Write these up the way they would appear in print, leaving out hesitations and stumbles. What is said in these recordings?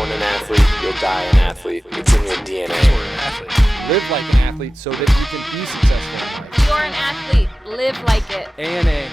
born an athlete, you'll die an athlete. It's in your DNA. You're an athlete. Live like an athlete so that you can be successful in life. You're an athlete. Live like it. ANA,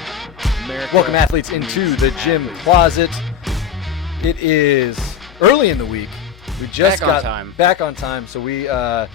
America. Welcome, athletes, into the gym closet. It is early in the week. We just got back on time, so we are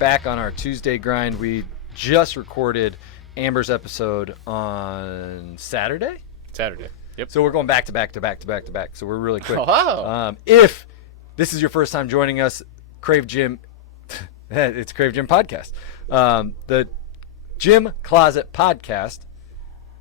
back on our Tuesday grind. We just recorded Amber's episode on Saturday. Yep. So we're going back to back to back to back to back. So we're really quick. Oh. If this is your first time joining us, Krave Gym, it's Krave Gym podcast. The Gym Closet podcast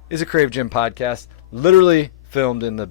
is a Krave Gym podcast, literally filmed in the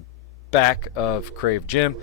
back of Krave Gym.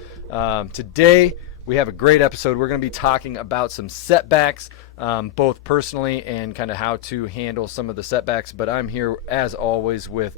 Today we have a great episode. We're going to be talking about some setbacks, both personally and kind of how to handle some of the setbacks. But I'm here as always with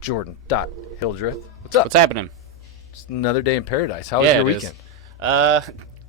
@Jordan.Hildreth. What's up? What's happening? It's another day in paradise. How was your weekend?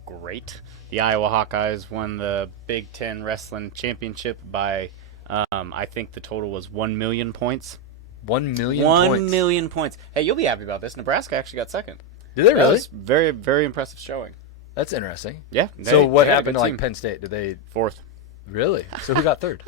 Great. The Iowa Hawkeyes won the Big Ten Wrestling Championship by, I think the total was 1 million points. 1 million 1 points. million points. Hey, you'll be happy about this. Nebraska actually got second. Did they really? That was very, very impressive showing. That's interesting. Yeah. So what they got a happened good to like team. Penn State? Did they Fourth. really? So who got third?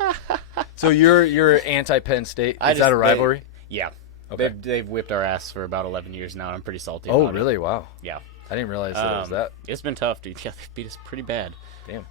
So you're anti-Penn State. Is that a rivalry? Yeah. Okay. They've whipped our ass for about 11 years now, and I'm pretty salty Oh, about it. really? Wow. Yeah. I didn't realize that it was that. It's been tough, dude. Yeah, they beat us pretty bad. Damn.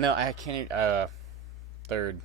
No, I can't even, third.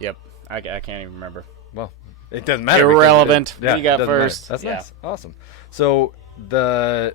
Yep. I can't even remember. Well, it doesn't matter. Irrelevant. Yeah, You got doesn't matter. first. That's Yeah. nice. Awesome. So they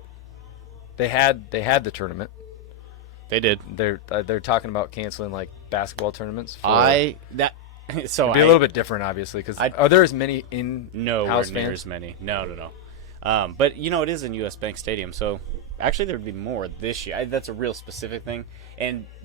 had the tournament. They did. They're talking about canceling like basketball tournaments. So It'd be a little bit different, obviously, because are there as many in-house near fans? as many. No. But it is in U.S. Bank Stadium, so actually there'd be more this year. That's a real specific thing,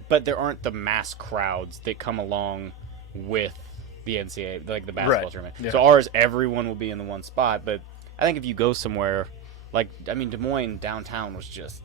but there aren't the mass crowds that come along with the NCAA, like the basketball tournament. Yeah. So ours, everyone will be in the one spot. But I think if you go somewhere, Des Moines downtown was just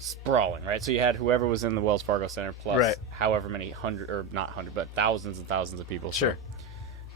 sprawling, right? So you had whoever was in the Wells Fargo Center plus however many but thousands and thousands of people. Sure.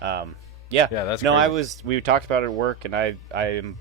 So, Yeah, that's no. crazy. We talked about it at work, and I am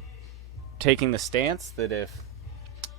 taking the stance that if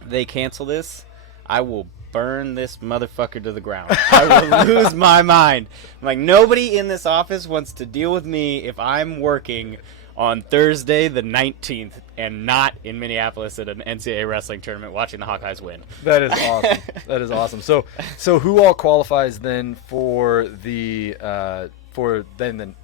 they cancel this, I will burn this motherfucker to the ground. I will lose my mind. I'm like, nobody in this office wants to deal with me if I'm working on Thursday the 19th and not in Minneapolis at an NCAA wrestling tournament watching the Hawkeyes win. That is awesome. That is awesome. So who all qualifies then for the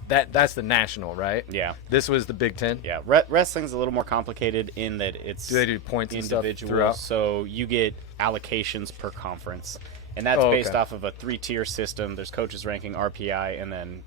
that's the national, right? Yeah. This was the Big Ten. Yeah. Wrestling's a little more complicated in that it's Do they do points and stuff individual, throughout? so you get allocations per conference, and that's based off of a 3-tier system. There's coaches ranking, RPI, and then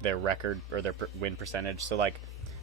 their record or their win percentage. So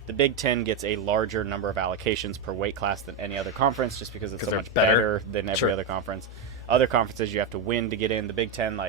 the Big Ten gets a larger number of allocations per weight class than any other conference, just because it's so much better than every other conference. Other conferences you have to win to get in. The Big Ten,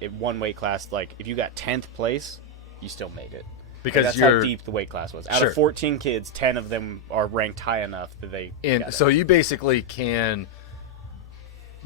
in one weight class, if you got 10th place, you still made it. Because that's how deep the weight class was. Out of 14 kids, 10 of them are ranked high enough that they So you basically can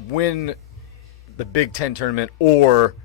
win the Big Ten tournament, or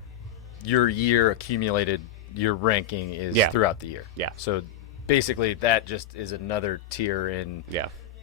your year accumulated, your ranking is throughout the year. Yeah. So basically that just is another tier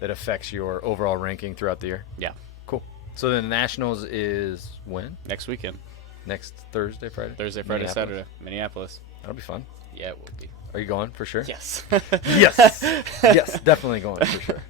that affects your overall ranking throughout the year. Yeah. Cool. So then the Nationals is when? Next weekend. Next Thursday, Friday? Thursday, Friday, Saturday. Minneapolis. That'll be fun. Yeah, it would be. Are you going for sure? Yes. Yes. Yes, definitely going for sure.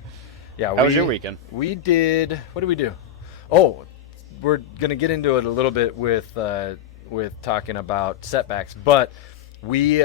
Yeah. How was your weekend? We did. What did we do? Oh, we're gonna get into it a little bit with talking about setbacks, but we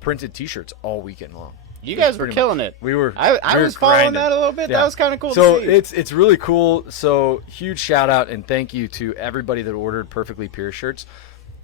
printed T-shirts all weekend long. You guys were killing it. We were. I was following that a little bit. Yeah. That was kind of cool. So to see. it's really cool. So huge shout out and thank you to everybody that ordered Perfectly Pure shirts.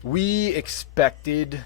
We expected,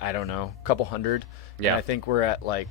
I don't know, a couple hundred. Yeah. And I think we're at 400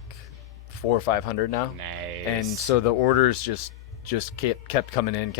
or 500 now. Nice. And so the orders just kept coming in,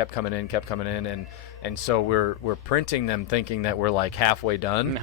and so we're printing them thinking that we're halfway done. No.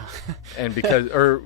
And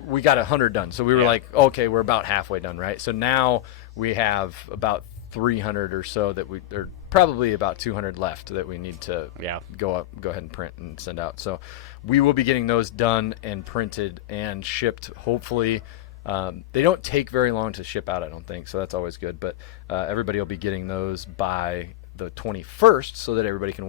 we got 100 done. So we were okay, we're about halfway done, right? So now we have about 300 or so or probably about 200 left that we need to go ahead and print and send out. So we will be getting those done and printed and shipped, hopefully. They don't take very long to ship out, I don't think, so that's always good. But everybody will be getting those by the 21st so that everybody can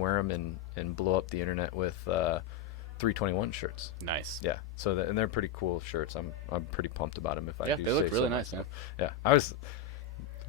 wear them and blow up the internet with 321 shirts. Nice. Yeah. So and they're pretty cool shirts. I'm pretty pumped about them. If I do they look say really so nice. myself. Yeah.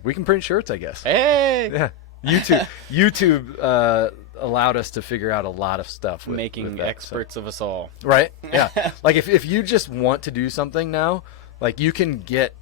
We can print shirts, I guess. Hey. Yeah. YouTube allowed us to figure out a lot of stuff. Making that, experts of us all. Right. Yeah. Like if you just want to do something now, like you can get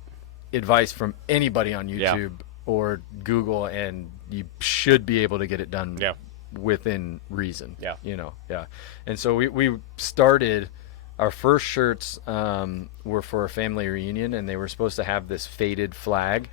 advice from anybody on YouTube or Google, and you should be able to get it done. Yeah. Within reason. Yeah. Yeah. And so we started, our first shirts were for a family reunion, and they were supposed to have this faded flag.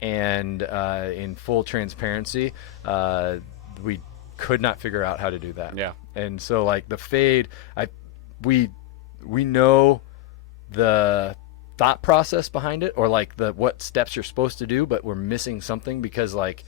And in full transparency, we could not figure out how to do that. Yeah. And so like the fade, we know the thought process behind it, or like what steps you're supposed to do, but we're missing something, because like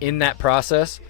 in that process,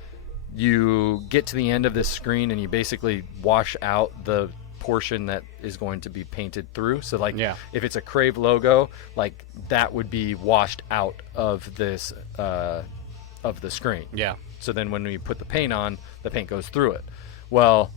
you get to the end of this screen and you basically wash out the portion that is going to be painted through. So like if it's a Krave logo, like that would be washed out of this of the screen. Yeah. So then when we put the paint on, the paint goes through it. Well,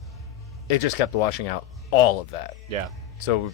it just kept washing out all of that. Yeah. So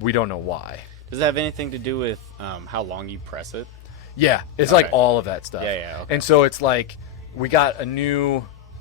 we don't know why. Does it have anything to do with how long you press it? Yeah, it's like all of that stuff. Yeah. Okay. And so it's like we got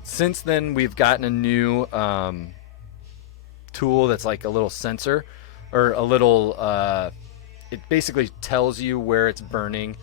since then we've gotten a new tool that's like a little sensor, or a little it basically tells you where it's burning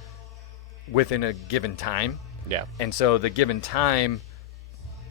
within a given time. Yeah. And so the given time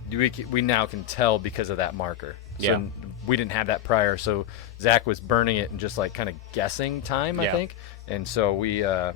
we now can tell because of that marker. So we didn't have that prior, so Zach was burning it and just like kind of guessing time, I think. And so we I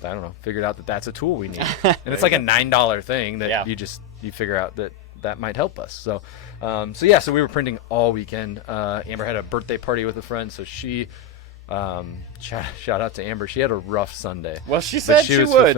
don't know, figured out that that's a tool we need. And it's like a $9 thing that you figure out that might help us. So so we were printing all weekend. Amber had a birthday party with a friend, so she shout out to Amber. She had a rough Sunday. Well, she said she would.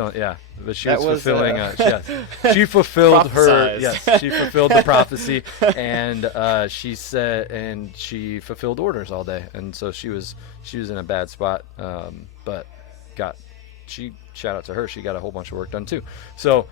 But she was fulfilling. She fulfilled her. Yes, she fulfilled the prophecy, and she said, and she fulfilled orders all day, and so she was in a bad spot, but shout out to her. She got a whole bunch of work done too. So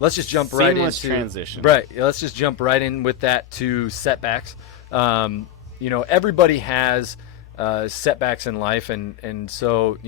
let's just jump right into transition. Right. Let's just jump right in with that to setbacks. Everybody has setbacks in life, and so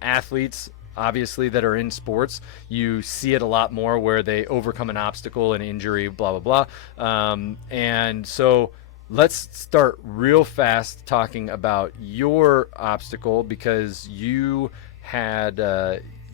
athletes obviously that are in sports, you see it a lot more where they overcome an obstacle, an injury, blah blah blah. And so let's start real fast talking about your obstacle, because you had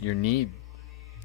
your knee,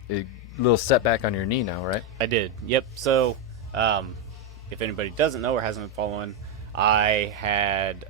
a little setback on your knee now, right? I did. Yep. So if anybody doesn't know or hasn't been following, I had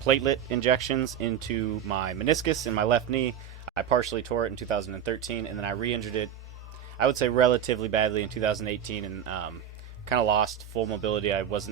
platelet injections into my meniscus in my left knee. I partially tore it in 2013, and then I re-injured it, I would say relatively badly, in 2018, and kind of lost full mobility. I was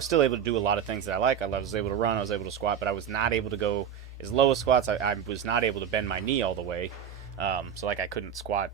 still able to do a lot of things that I like. I was able to run, I was able to squat, but I was not able to go as low as squats. I was not able to bend my knee all the way. So like I couldn't squat,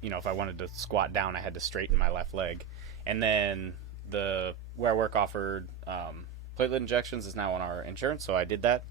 if I wanted to squat down, I had to straighten my left leg. And then where I work offered platelet injections is now on our insurance, so I did that,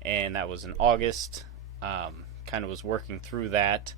and that was in August. Kind of was working through that,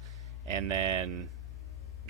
and then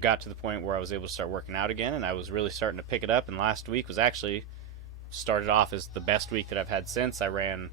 got to the point where I was able to start working out again, and I was really starting to pick it up. And last week was actually started off as the best week that I've had since. I ran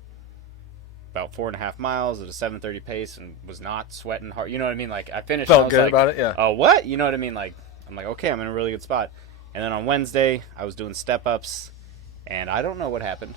about 4.5 miles at a 7:30 pace and was not sweating hard. You know what I mean? Like I finished. Felt and I was good like, about it, yeah. Oh, what? You know what I mean? Like I'm like, okay, I'm in a really good spot. And then on Wednesday, I was doing step ups, and I don't know what happened.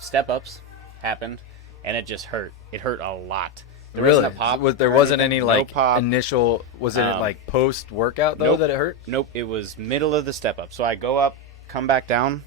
Step ups happened, and it just hurt. It hurt a lot. There wasn't a pop. There wasn't any like pop. initial. Was it like post workout though that it hurt? Nope. It was middle of the step up. So I go up, come back down,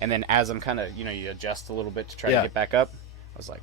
and then as I'm kind of you adjust a little bit to try to get back up. I was like,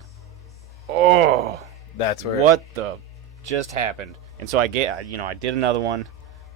oh, that's where what the just happened. And so I did another one.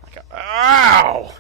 Like, ow!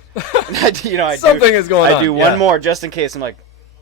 And something is going on. I do one more just in case. I'm like,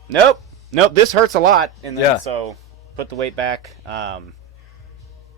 nope, this hurts a lot. And then so put the weight back.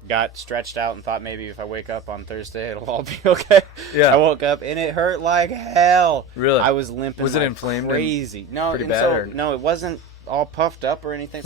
Got stretched out and thought maybe if I wake up on Thursday it'll all be okay. Yeah. I woke up and it hurt like hell. Really? I was limping. Was it inflamed? Crazy. No, pretty bad. No, it wasn't all puffed up or anything.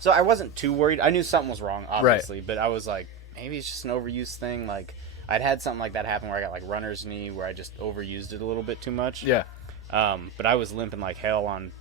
So I wasn't too worried. I knew something was wrong, obviously, but I was like, maybe it's just an overuse thing. Like I'd had something like that happen where I got like runner's knee, where I just overused it a little bit too much. Yeah. But I was limping like hell on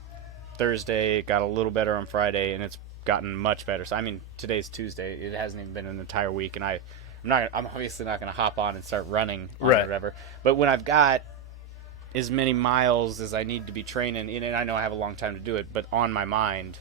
Thursday, got a little better on Friday, and it's gotten much better. So I mean, today's Tuesday. It hasn't even been an entire week, and I'm obviously not going to hop on and start running on it or whatever. But when I've got as many miles as I need to be training, and I know I have a long time to do it, but on my mind,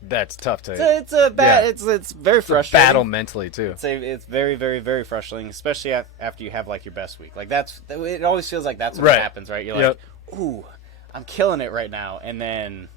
that's tough to. It's very frustrating. Battle mentally too. It's very, very, very frustrating, especially after you have like your best week. Like it always feels like that's what happens, right? You're like, ooh, I'm killing it right now, and then,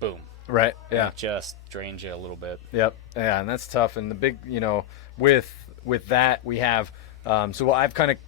boom. Right. Yeah. It just drains you a little bit. Yep. Yeah, and that's tough. And the big, with that we have. So I've kind of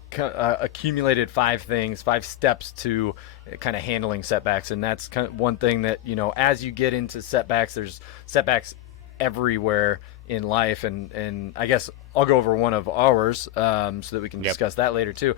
accumulated 5 steps to kind of handling setbacks, and that's kind of one thing that as you get into setbacks, there's setbacks everywhere in life, and I guess I'll go over one of ours so that we can discuss that later too.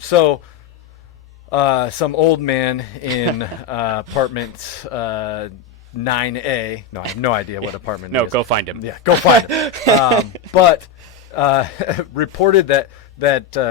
Some old man in apartment 9A. No, I have no idea what apartment. No, is. go find him. Yeah, go find him. But reported that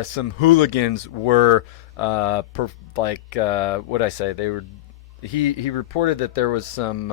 some hooligans were what I say? They were. He reported that there was some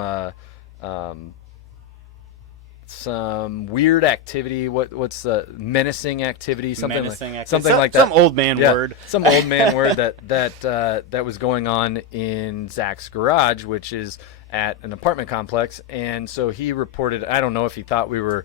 weird activity. What's menacing activity? Something like that. Some old man word. Some old man word that was going on in Zach's garage, which is at an apartment complex. And so he reported. I don't know if he thought we were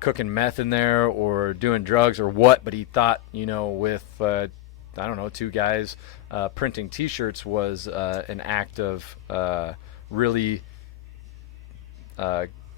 cooking meth in there or doing drugs or what, but he thought with I don't know, 2 guys printing T-shirts was an act of really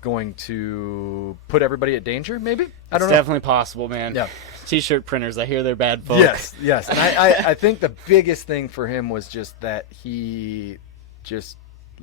going to put everybody at danger, maybe? I don't know. It's definitely possible, man. Yeah. T-shirt printers, I hear they're bad folks. Yes. And I think the biggest thing for him was just that he just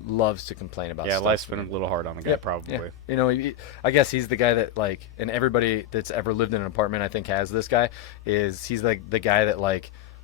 loves to complain about stuff. Yeah, life's been a little hard on the guy, probably. Yeah. I guess he's the guy that, and everybody that's ever lived in an apartment, I think, has this guy, he's like the guy that,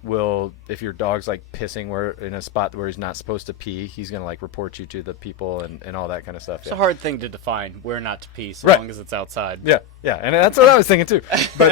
will, if your dog's pissing where in a spot where he's not supposed to pee, he's gonna report you to the people and all that kind of stuff. It's a hard thing to define where not to pee, so long as it's outside. Yeah, and that's what I was thinking too. But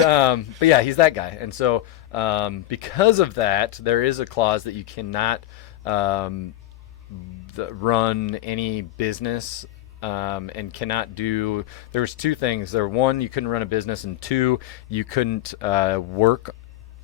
yeah, he's that guy, and so because of that, there is a clause that you cannot run any business and cannot do. There was 2 things. There, 1, you couldn't run a business, and 2, you couldn't work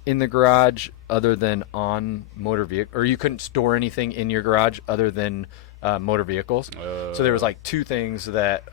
in the garage other than on motor vehicle, or you couldn't store anything in your garage other than motor vehicles. So there was 2 things that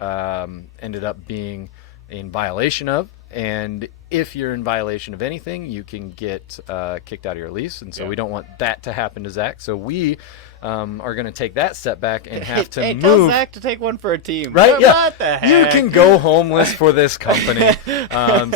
ended up being in violation of, and if you're in violation of anything, you can get kicked out of your lease, and so we don't want that to happen to Zach. So we are going to take that setback and have to move. Tell Zach to take one for a team. Right? Yeah. What the heck? You can go homeless for this company.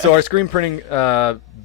So our screen printing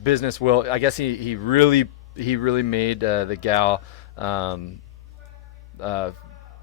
business will. I guess he really made the gal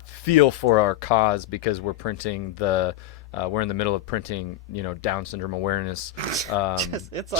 feel for our cause, because we're printing we're in the middle of printing Down syndrome awareness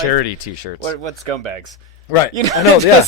charity T-shirts. What scumbags? Right. I know. Yeah.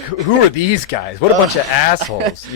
Who are these guys? What a bunch of assholes,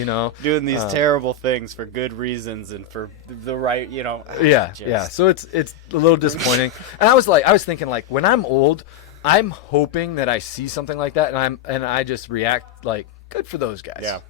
doing these terrible things for good reasons and for the right, Yeah. So it's a little disappointing. And I was thinking, when I'm old, I'm hoping that I see something like that, and I just react good for those guys. Yeah.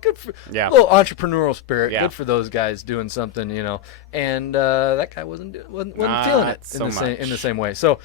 Good for little entrepreneurial spirit. Yeah. Good for those guys doing something, And that guy wasn't feeling it in the same way. So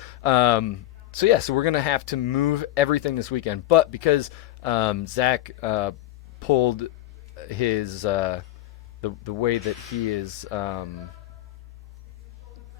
so we're gonna have to move everything this weekend. But because Zach pulled his the way that he is,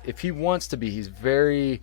if he wants to be, he's very,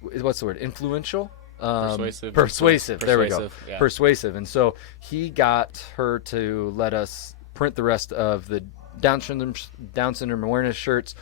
what's the word? Influential. Persuasive. There we go. Yeah. Persuasive. And so he got her to let us print the rest of the Down syndrome awareness shirts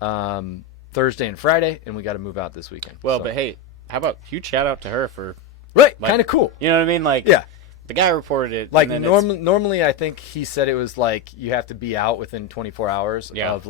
Thursday and Friday, and we got to move out this weekend. Well, but hey, how about huge shout out to her for kind of cool. You know what I mean? Yeah. The guy reported it. Normally, I think he said it was you have to be out within 24 hours of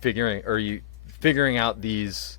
figuring out these.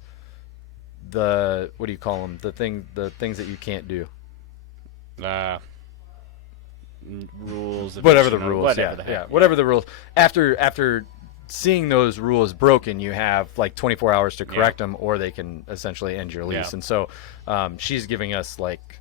What do you call them? The things that you can't do. Rules. Whatever the rules. Whatever the heck. Whatever the rules. After seeing those rules broken, you have like 24 hours to correct them, or they can essentially end your lease. And so she's giving us like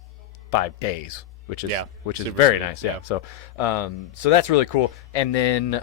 5 days, which is very nice. So so that's really cool. And then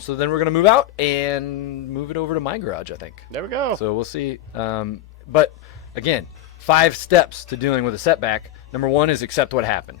so then we're gonna move out and move it over to my garage, I think. There we go. So we'll see. But again, 5 steps to dealing with a setback. Number 1 is accept what happened.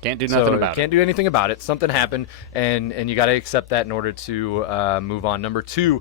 Can't do nothing about it. Can't do anything about it. Something happened, and you got to accept that in order to move on. Number 2,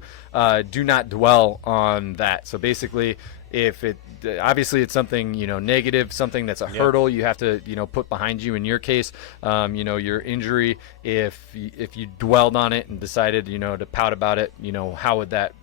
do not dwell on that. So basically, if it obviously it's something negative, something that's a hurdle, you have to put behind you. In your case, your injury. If you dwelled on it and decided to pout about it, how would that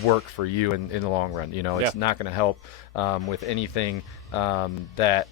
work for you in the long run? It's not going to help with anything that.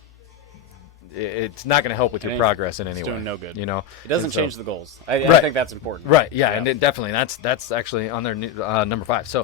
It's not going to help with your progress in any way. It's doing no good. It doesn't change the goals. I think that's important. Right. Yeah. And it definitely that's actually on their number 5. So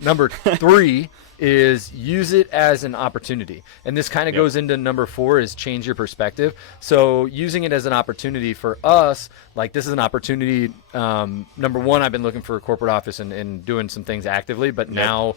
number 3 is use it as an opportunity, and this kind of goes into number 4 is change your perspective. So using it as an opportunity for us, like this is an opportunity. Number 1, I've been looking for a corporate office and doing some things actively, but now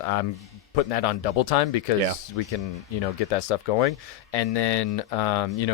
I'm putting that on double time because we can get that stuff going, and then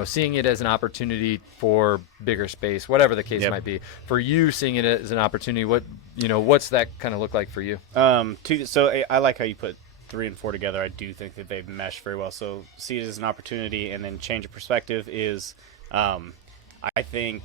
seeing it as an opportunity for bigger space, whatever the case might be. For you, seeing it as an opportunity, what's that kind of look like for you? So I like how you put 3 and 4 together. I do think that they've meshed very well. So see it as an opportunity, and then change of perspective is I think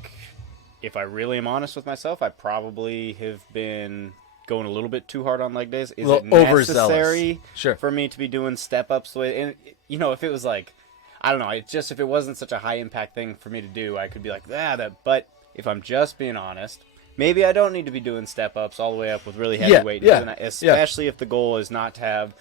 if I really am honest with myself, I probably have been going a little bit too hard on leg days. Is it necessary for me to be doing step-ups? And, if it was like, I don't know, if it wasn't such a high-impact thing for me to do, I could be like, but if I'm just being honest, maybe I don't need to be doing step-ups all the way up with really heavy weight. Especially if the goal is not to have,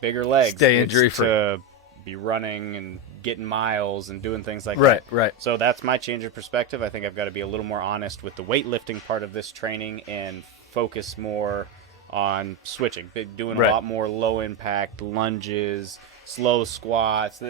bigger legs. Stay injury-free. To be running and getting miles and doing things like that. Right. So that's my change of perspective. I think I've got to be a little more honest with the weightlifting part of this training and focus more on switching, doing a lot more low impact lunges, slow squats,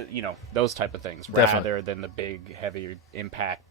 those type of things, rather than the big heavy impact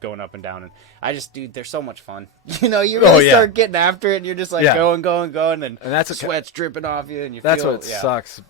going up and down. And I just, dude, they're so much fun. You really start getting after it, and you're just like going, and that's sweat's dripping off you, and you that's feel what sucks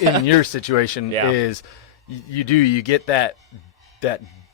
in your situation is you get that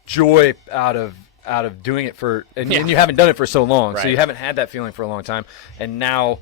joy out of doing it for and you haven't done it for so long, so you haven't had that feeling for a long time, and now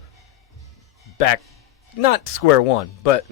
back, not square one, but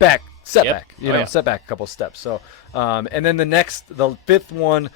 back setback, setback a couple steps. So and then the 5th one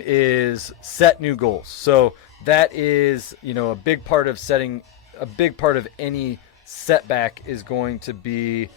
is set new goals. So that is a big part of any setback is going to be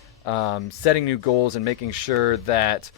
setting new goals and making sure that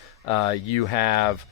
you have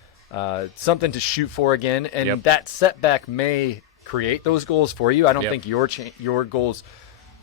something to shoot for again, and that setback may create those goals for you. I don't think your goals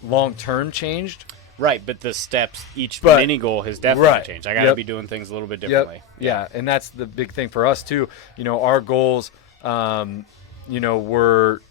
long term changed. Right, but the steps, each mini goal has definitely changed. I got to be doing things a little bit differently. Yeah, and that's the big thing for us too. Our goals, were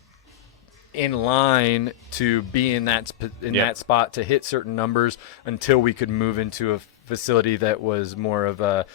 in line to be in that that spot to hit certain numbers until we could move into a facility that was more of a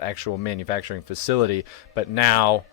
actual manufacturing facility. But now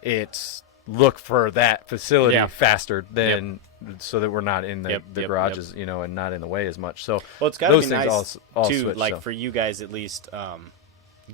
it's look for that facility faster than so that we're not in the garages, and not in the way as much. So it's got to be nice all too, switch, for you guys at least,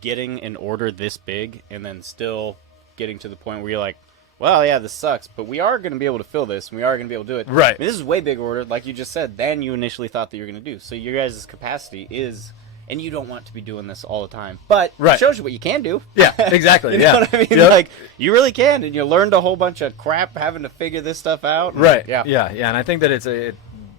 getting an order this big and then still getting to the point where you're like, well, yeah, this sucks, but we are going to be able to fill this, and we are going to be able to do it. Right. This is way big order, like you just said, than you initially thought that you were going to do. So your guys' capacity is, and you don't want to be doing this all the time, but it shows you what you can do. Yeah, exactly. You know what I mean? Like, you really can, and you learned a whole bunch of crap having to figure this stuff out. Right. Yeah. And I think that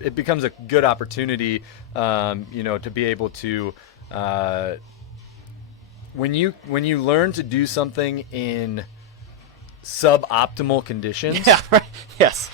it becomes a good opportunity, to be able to, when you learn to do something in suboptimal conditions, yes,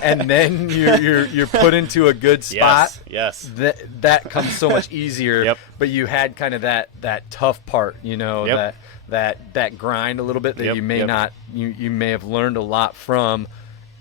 and then you're put into a good spot, that comes so much easier. But you had kind of that tough part, that grind a little bit that you may not, you may have learned a lot from,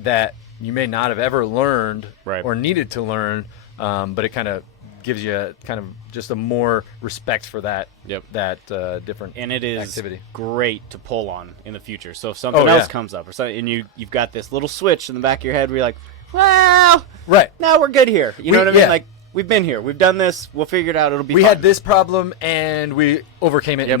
that you may not have ever learned or needed to learn, but it kind of gives you a kind of just a more respect for that different and it is activity. Great to pull on in the future. So if something else comes up, or something, and you've got this little switch in the back of your head where you're like, well, right now we're good here. You know what I mean? Yeah. Like, we've been here, we've done this, we'll figure it out. It'll be. We fun. had this problem and we overcame it in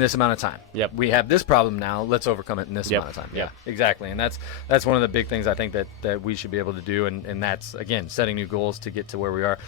this amount of time. Yep. We have this problem now. Let's overcome it in this amount of time. Yep. Yeah, exactly. And that's one of the big things I think that we should be able to do. And that's, again, setting new goals to get to where we are.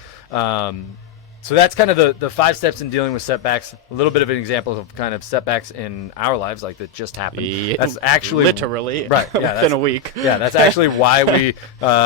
So that's kind of the 5 steps in dealing with setbacks. A little bit of an example of kind of setbacks in our lives, like that just happened. Yeah, that's actually literally right. Yeah, within a week. Yeah, that's actually why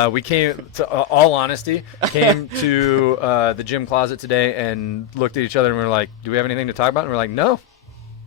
we came to all honesty came to the gym closet today and looked at each other and we were like, "Do we have anything to talk about?" And we're like, "No,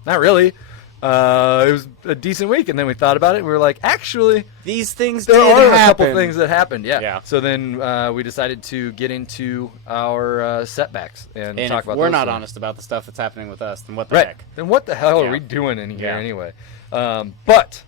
not really." It was a decent week, and then we thought about it. And we were like, actually, these things there did are happen. a couple things that happened. Yeah. Yeah. So then we decided to get into our setbacks and talk if about. We're those not things. honest about the stuff that's happening with us. Then what the Right. heck? Then what the hell are Yeah. we doing in here Yeah. anyway? But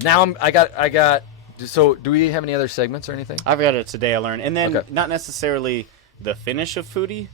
now I got. So do we have any other segments or anything? I've got it today. I learned, and then Okay. not necessarily the finish of foodie.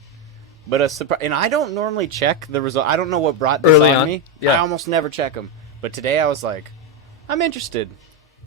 But a surprise, and I don't normally check the result. I don't know what brought this Early on on? me. Yeah. I almost never check them. But today I was like, I'm interested.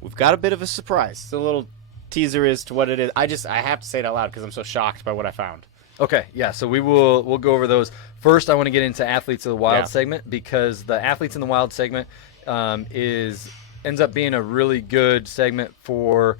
We've got a bit of a surprise. It's a little teaser as to what it is. I have to say it out loud because I'm so shocked by what I found. Okay, yeah. So we'll go over those. First, I want to get into Athletes of the Wild segment because the Athletes in the Wild segment ends up being a really good segment for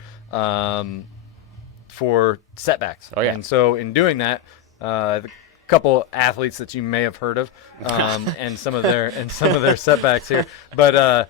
setbacks. Oh, yeah. And so in doing that, the couple athletes that you may have heard of, and some of their setbacks here. But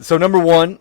so number one,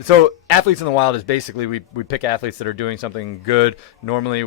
so Athletes in the Wild is basically we pick athletes that are doing something good. Normally,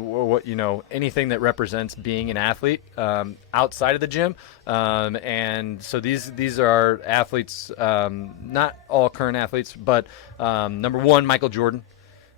anything that represents being an athlete outside of the gym. And so these are athletes, not all current athletes, but number one, Michael Jordan.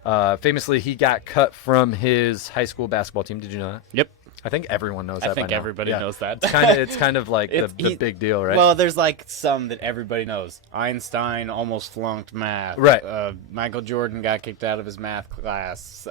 Famously, he got cut from his high school basketball team. Did you know that? Yep. I think everyone knows that. I think by now. everybody Yeah. knows that. It's kind of like the big deal, right? Well, there's like some that everybody knows. Einstein almost flunked math. Right. Michael Jordan got kicked out of his math class.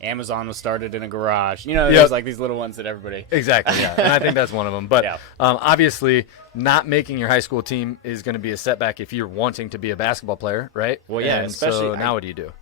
Amazon was started in a garage. There's like these little ones that everybody. Exactly, yeah. And I think that's one of them. But Yeah. Obviously, not making your high school team is going to be a setback if you're wanting to be a basketball player, right? Well, yeah, And especially so now what do you do?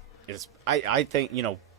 I think,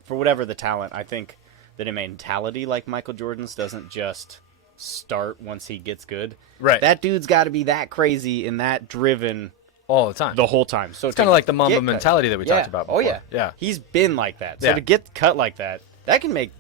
for whatever the talent, I think that a mentality like Michael Jordan's doesn't just start once he gets good. Right. That dude's got to be that crazy and that driven All the time. the whole time. So It's kind of like the Mamba mentality that we talked about before. Oh, yeah. Yeah. He's been like that. So Yeah. to get cut like that can make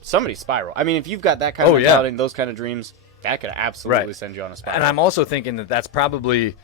somebody spiral. I mean, if you've got that kind of Oh, yeah. mentality and those kind of dreams, that could absolutely Right. send you on a spiral. And I'm also thinking that that's probably,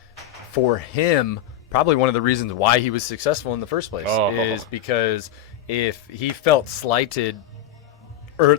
for him, probably one of the reasons why he was successful in the first place is because if he felt slighted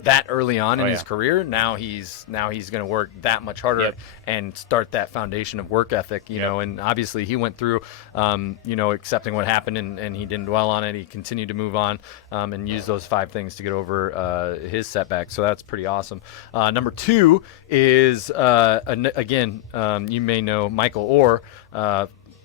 that early on in his career, now he's going to work that much harder and start that foundation of work ethic, you know. And obviously he went through, accepting what happened and he didn't dwell on it. He continued to move on and use those 5 things to get over his setbacks. So that's pretty awesome. Number 2 is again, you may know Michael Orr.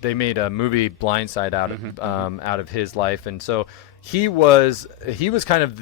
They made a movie Blindside out of his life, and so he was kind of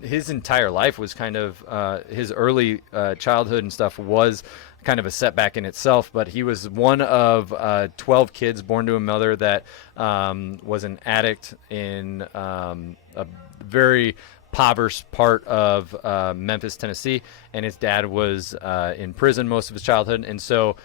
his entire life was kind of his early childhood and stuff was kind of a setback in itself. But he was one of 12 kids born to a mother that was an addict in a very impoverished part of Memphis, Tennessee, and his dad was in prison most of his childhood, and so.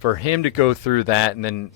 For him to go through that, and then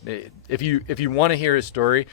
if you want to hear his story,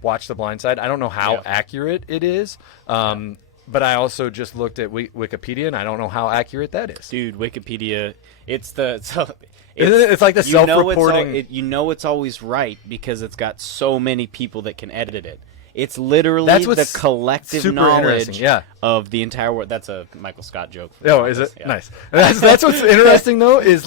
watch The Blind Side. I don't know how accurate it is, but I also just looked at Wikipedia, and I don't know how accurate that is. Dude, Wikipedia, it's like the self-reporting. It's always right because it's got so many people that can edit it. It's literally That's what's the collective super knowledge interesting, of the entire world. That's a Michael Scott joke. Oh, is it? Yeah. Nice. That's what's interesting, though, is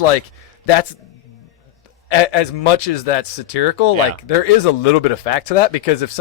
like that's as much as that's satirical, like there is a little bit of fact to that, because if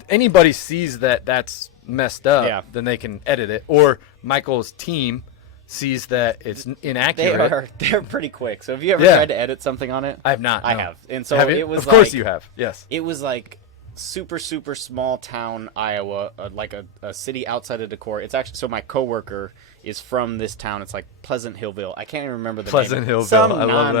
anybody sees that that's messed up, then they can edit it, or Michael's team sees that it's inaccurate. They're pretty quick. So have you ever tried to edit something on it? I have not. I no. have. And so have you? it was of course like, you have. Yes. It was like super small town Iowa, like a city outside of Decorah. It's actually, so my coworker is from this town. It's like Pleasant Hillville. I can't even remember the Pleasant name. Hillville. Some I love that.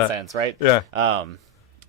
nonsense, right? Yeah.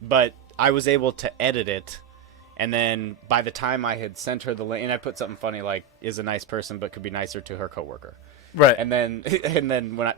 But I was able to edit it, and then by the time I had sent her the link, and I put something funny like, "Is a nice person, but could be nicer to her coworker." Right. And then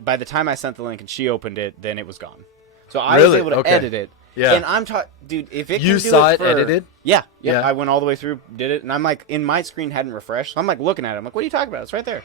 by the time I sent the link and she opened it, then it was gone. So I was Really? able to Okay. edit it. Yeah. And I'm dude, if it You can do saw it it for, edited? Yeah, Yeah. I went all the way through, did it, and I'm like, in my screen hadn't refreshed. So I'm like looking at it. I'm like, what are you talking about? It's right there.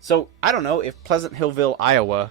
So I don't know if Pleasant Hillville, Iowa,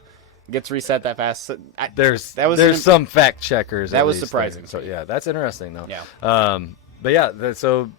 gets reset that fast. There's some fact checkers. That at was least surprising. there. So yeah, that's interesting though. Yeah. But yeah, so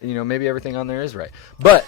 maybe everything on there is right. But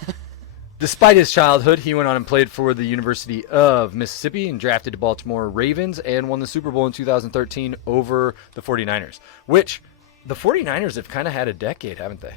despite his childhood, he went on and played for the University of Mississippi and drafted to Baltimore Ravens and won the Super Bowl in 2013 over the 49ers, which the 49ers have kind of had a decade, haven't they?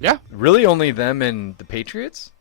Yeah. Really only them and the Patriots?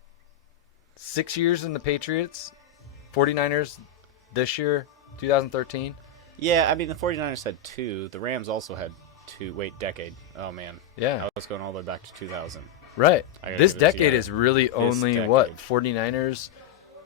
6 years in the Patriots, 49ers this year, 2013. Yeah, I mean, the 49ers had 2. The Rams also had 2. Wait, decade. Oh, man. Yeah. I was going all the way back to 2000. Right. I gotta This give it to decade you. is really only, decade. what, 49ers,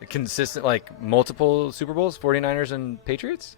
consistent, like multiple Super Bowls, 49ers and Patriots?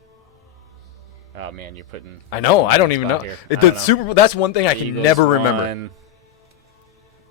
Oh, man, you're putting... I know. I don't even know. Spot here. The I don't know. Super Bowl, that's one thing I can Eagles never remember. won.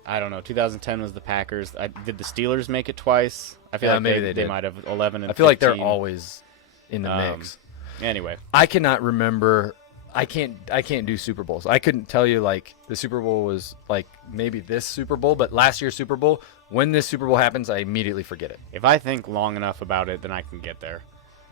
I don't know. 2010 was the Packers. Did the Steelers make it twice? I feel Yeah, like maybe they they did. might have 11 and I feel like they're 15. always in the mix. Anyway, I cannot remember. I can't do Super Bowls. I couldn't tell you like the Super Bowl was like maybe this Super Bowl, but last year's Super Bowl, when this Super Bowl happens, I immediately forget it. if I think long enough about it, then I can get there.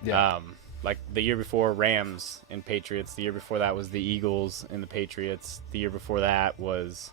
Yeah. Like the year before, Rams and Patriots. The year before that was the Eagles and the Patriots. The year before that was...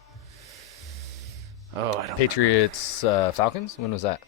Oh, I don't Patriots, Falcons? When was that?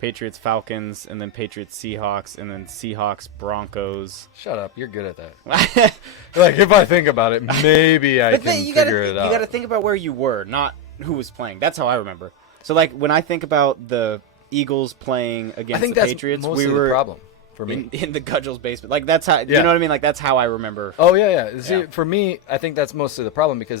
Patriots, Falcons, and then Patriots, Seahawks, and then Seahawks, Broncos. Shut up. You're good at that. Like, if I think about it, maybe I can figure it out. You got to think about where you were, not who was playing. That's how I remember. So, like, when I think about the Eagles playing I against think the that's Patriots, mostly we were the problem for me. in the Gudgels basement. Like, that's how, you Yeah. know what I mean? Like, that's how I remember. Oh, yeah. See, Yeah. for me, I think that's mostly the problem because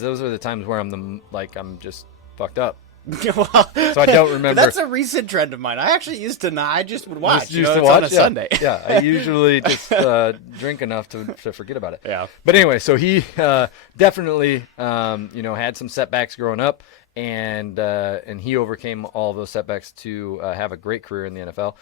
those are the times where I'm just fucked up. Well, So I don't remember. That's a recent trend of mine. I actually used to not. I just would watch. Used to it's watch on a yeah. Sunday. Yeah, I usually just drink enough to forget about it. Yeah. But anyway, so he definitely had some setbacks growing up, and he overcame all of those setbacks to have a great career in the NFL.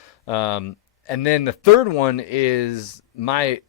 And then the third one is I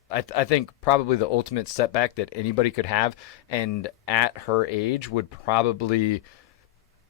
think probably the ultimate setback that anybody could have, and at her age would probably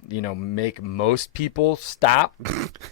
make most people stop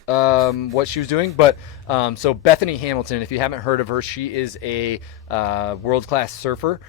what she was doing. But so Bethany Hamilton, if you haven't heard of her, she is a world-class surfer.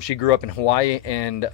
She grew up in Hawaii, and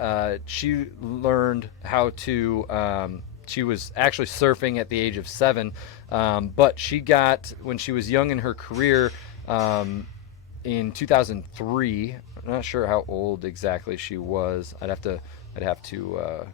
she learned how to she was actually surfing at the age of 7, but she got, when she was young in her career, in 2003, I'm not sure how old exactly she was. I'd have to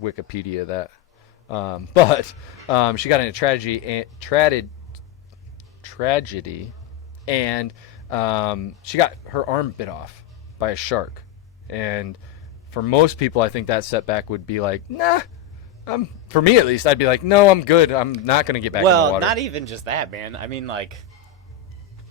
Wikipedia that, but she got in a tragedy, and she got her arm bit off by a shark. And for most people, I think that setback would be like, nah. For me at least, I'd be like, no, I'm good. I'm not going to get back in the water. Well, not even just that, man. I mean, like,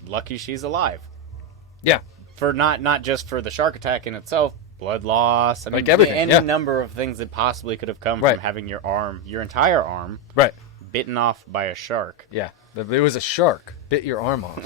lucky she's alive. Yeah. For not just for the shark attack in itself, blood loss. I mean, Like everything, any yeah. number of things that possibly could have come Right. from having your entire arm, Right. bitten off by a shark. Yeah. It was a shark bit your arm off.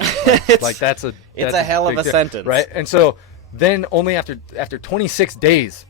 Like that's a hell of big a deal, sentence. right? And so then only after 26 days,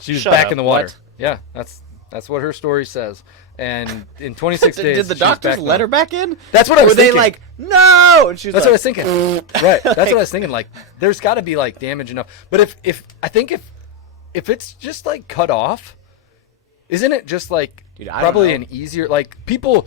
she was Shut back up, in the water. what? Yeah, that's what her story says. And in 26 days, Did the she was doctors back in the let her water. back in? That's what I was Were they thinking. like, no? And she was That's like, what I was thinking. Right. That's what I was thinking. Like, there's got to be like damage enough. But if it's just like cut off, isn't it just like Dude, I probably don't know. an easier, like people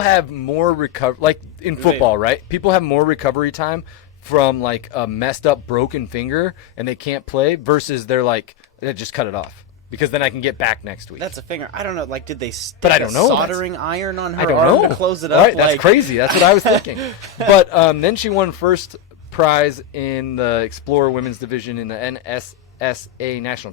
have more like in football, right? People have more recovery time from like a messed up broken finger and they can't play versus they're like, just cut it off because then I can get back next week. That's a finger. I don't know. Like, did they stick But I don't a know. soldering iron on her I don't arm know. to close it up? Right, that's Like, crazy. That's what I was thinking. But then she won first prize in the Explorer Women's Division in the NSSA National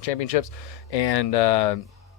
Championships, and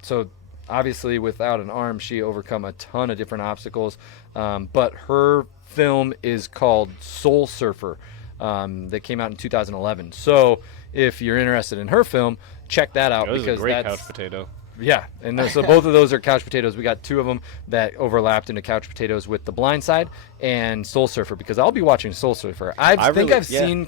so obviously without an arm, she overcome a ton of different obstacles. But her film is called Soul Surfer, that came out in 2011. So if you're interested in her film, check that out. It was because a great that's couch potato. Yeah, and so both of those are couch potatoes. We got 2 of them that overlapped into couch potatoes with The Blind Side and Soul Surfer, because I'll be watching Soul Surfer. I think I've seen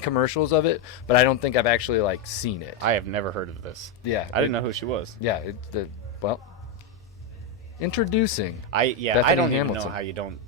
commercials of it, but I don't think I've actually like seen it. I have never heard of this. Yeah, I didn't know who she was. Yeah, well, introducing. I Bethany don't Hamilton. even know how you don't.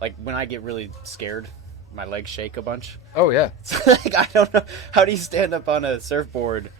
Like when I get really scared, my legs shake a bunch. Oh yeah, Like I don't know, how do you stand up on a surfboard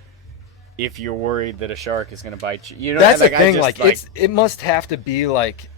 if you're worried that a shark is going to bite you? You know, that's like, the thing. I just, Like it must have to be like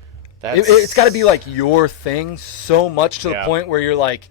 that's, it's got to be like your thing so much to the point where you're like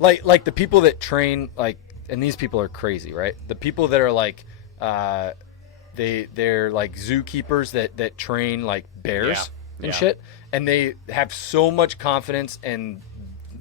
the people that train, like, and these people are crazy, right? The people that are like they're like zookeepers that train like bears and shit, and they have so much confidence in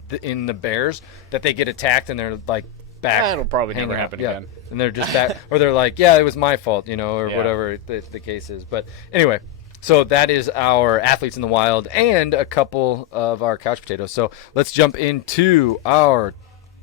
the bears that they get attacked and they're like back. That'll probably never hanging out. happen again. And they're just back, or they're like, yeah, it was my fault, or whatever the case is. But anyway, so that is our athletes in the wild and a couple of our couch potatoes. So let's jump into our.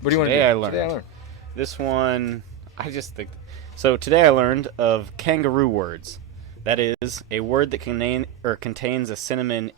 What do you want to do? Today I learned. This one, I just think. So today I learned of kangaroo words. That is a word that contains a synonym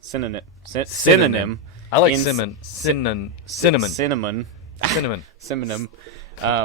synonym. I like in cinnamon. Cinnamon. Cinnamon. Synonym.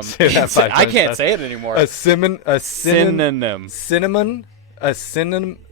Say that 5 I times can't fast. say it anymore. Synonym.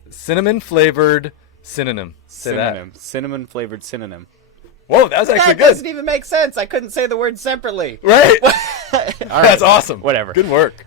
Cinnamon flavored synonym. Say Synonym. Cinnamon flavored synonym. that. Whoa, that was actually That good. doesn't even make sense. I couldn't say the word separately. Right. All right. That's awesome. Whatever. Good work.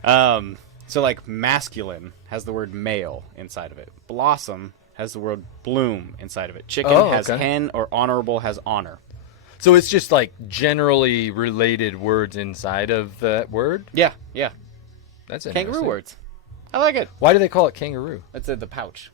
So like masculine has the word male inside of it. Blossom has the word bloom inside of it. Chicken has hen, or honorable has honor. So it's just like generally related words inside of that word? Yeah. That's Kangaroo interesting. words. I like it. Why do they call it kangaroo? It's the pouch.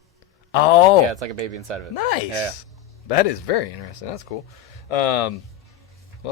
Oh. Yeah, it's like a baby inside of it. Nice. Yeah. That is very interesting. That's cool. Well,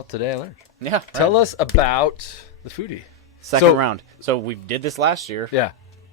today I learned. Yeah. Right. Tell us about the foodie. Second round. So we did this last year. Yeah.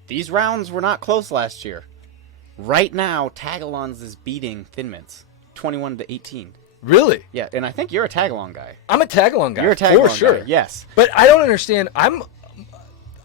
These rounds were not close last year. Right now, Tagalon's is beating Thin Mints, 21 to 18. Really? Yeah, and I think you're a Tagalong guy. I'm a Tagalong guy. You're a Tagalong for sure. guy. Yes. But I don't understand.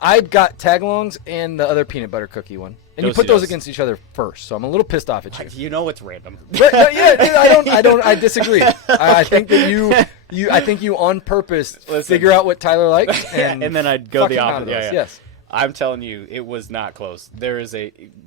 I've got Tagalongs and the other peanut butter cookie one, and you put those against each other first. So I'm a little pissed off at you. You know it's random. But, yeah, dude, I disagree. I think that I think you on purpose figure out what Tyler likes, and and then I'd go the opposite. Yeah. Yes. I'm telling you, it was not close. There is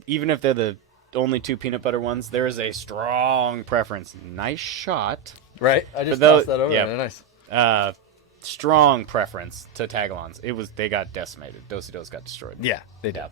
even if they're the only 2 peanut butter ones, there is a strong preference. Nice shot. Right. I just those- tossed that over. yeah. There. Nice. Strong preference to Tagalon's. They got decimated. Do-si-dos got destroyed. Yeah, they did.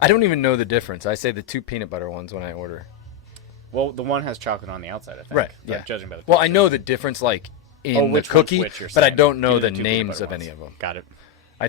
I don't even know the difference. I say the 2 peanut butter ones when I order. Well, the one has chocolate on the outside, I think. Right. Like, Yeah. judging by the Well, I picture. know the difference, like in the which cookie, one's which, you're but I saying. don't know Either the 2 peanut names butter of ones. any of them. Got it. I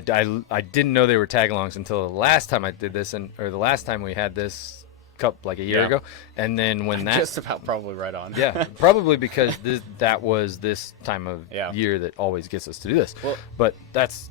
didn't know they were Tagalongs until the last time I did this, or the last time we had this cup like a year ago, and then when that Just about probably right on. yeah, probably because that was this time of year that always gets us to do this. Well, but that's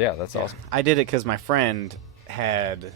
awesome. I did it because my friend had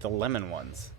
the lemon ones.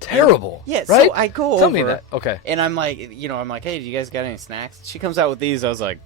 Terrible. Yeah, right? so I go over. Tell me that. Okay. And I'm like, hey, do you guys got any snacks? She comes out with these. I was like,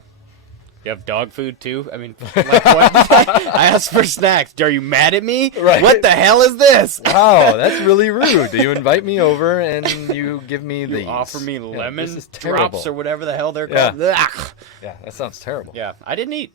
you have dog food too? I mean, like, what? I asked for snacks. Are you mad at me? Right. What the hell is this? Wow, that's really rude. You invite me over and you give me these. You offer me lemon this is terrible. drops or whatever the hell they're called. Ugh. Yeah, that sounds terrible. Yeah, I didn't eat.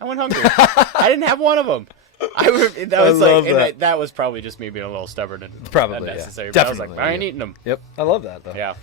I went hungry. I didn't have one of them. That was probably just me being a little stubborn and Probably unnecessary. Yeah. But I was Definitely, like, I ain't eating them. Yep, I love that though. Yeah.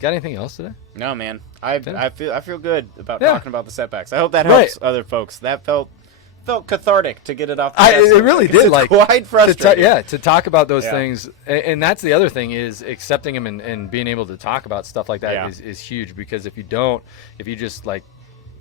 Got anything else today? No, man. I feel good about Yeah. talking about the setbacks. I hope that helps other folks. That felt cathartic to get it off the chest. It really did. It's Like quite frustrating. to talk about those Yeah. things, and that's the other thing is accepting them and being able to talk about stuff like that Yeah. is huge. Because if you just like,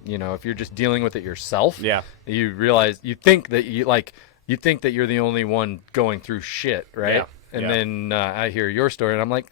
if you're just dealing with it yourself, you realize you think that you're the only one going through shit, right? Yeah. And Yeah. then I hear your story, and I'm like,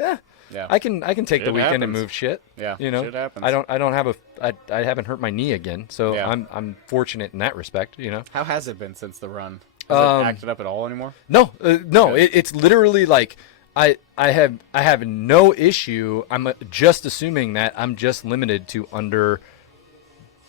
Yeah. I can take the Shit weekend and happens. move shit. Yeah, shit happens. I haven't hurt my knee again, so Yeah. I'm fortunate in that respect. How has it been since the run? Does it act it up at all anymore? No, no. It's literally like I have no issue. I'm just assuming that I'm just limited to under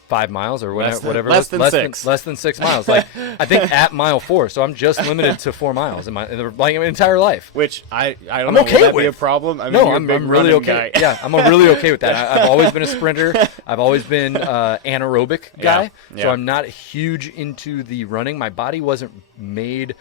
5 miles or whatever. Less than 6. Less than 6 miles. Like I think at mile 4, so I'm just limited to 4 miles in my entire life. Which I don't I'm know. okay Would that with. be a problem? I mean, No, you're a I'm big really running okay. guy. Yeah, I'm really okay with that. I've always been a sprinter. I've always been anaerobic guy, Yeah. so I'm not huge into the running. My body wasn't made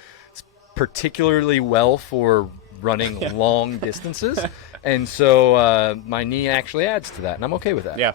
particularly well for running long distances, and so my knee actually adds to that, and I'm okay with that. Yeah.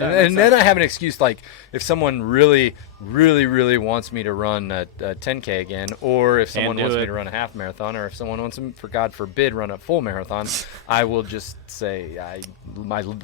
And then I have an excuse, like if someone really, really, really wants me to run a 10K again, or if someone wants me to run a half marathon, or if someone wants me, for God forbid, run a full marathon, I will just say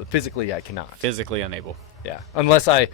physically I cannot. Physically unable. Yeah, unless I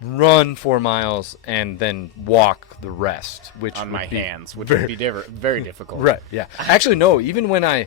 run 4 miles and then walk the rest, which On would my be hands, which would be very difficult. Right. Yeah. Actually, no. Even when I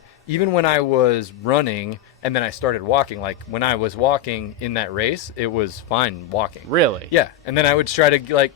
was running and then I started walking, like when I was walking in that race, it was fine walking. Really? Yeah. And then I would try to like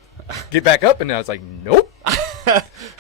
get back up, and I was like, nope.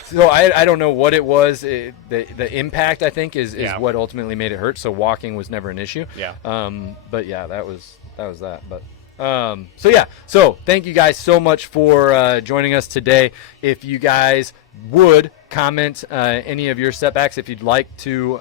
So I don't know what it was. The impact, I think, is what ultimately made it hurt. So walking was never an issue. Yeah. But yeah, that was that. But. So thank you guys so much for joining us today. If you guys would comment any of your setbacks, if you'd like to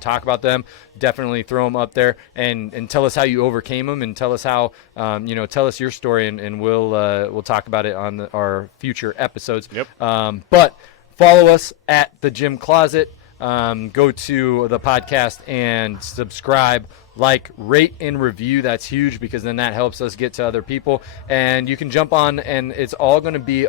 talk about them, definitely throw them up there and tell us how you overcame them, and tell us how tell us your story, and we'll talk about it on our future episodes. Yep. But follow us at the Gym Closet. Go to the podcast and subscribe, like, rate, and review. That's huge, because then that helps us get to other people. And you can jump on, and it's all going to be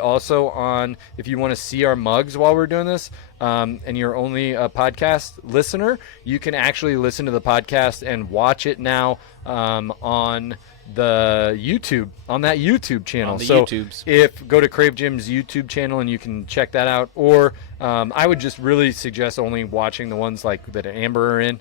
also on, if you want to see our mugs while we're doing this, and you're only a podcast listener, you can actually listen to the podcast and watch it now on the YouTube, on that YouTube channel. On the so YouTubes. go to Krave Gym's YouTube channel and you can check that out. Or I would just really suggest only watching the ones like that Amber are in,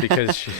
because she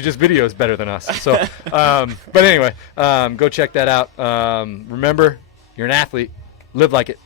just videos better than us. So, but anyway, go check that out. Remember, you're an athlete. Live like it.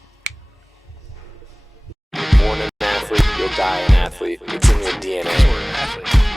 You're born an athlete, you'll die an athlete. It's in your DNA.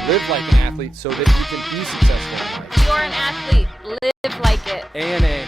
Live like an athlete so that you can be successful in life. You're an athlete. Live like it. ANA,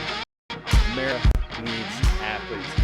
America needs athletes.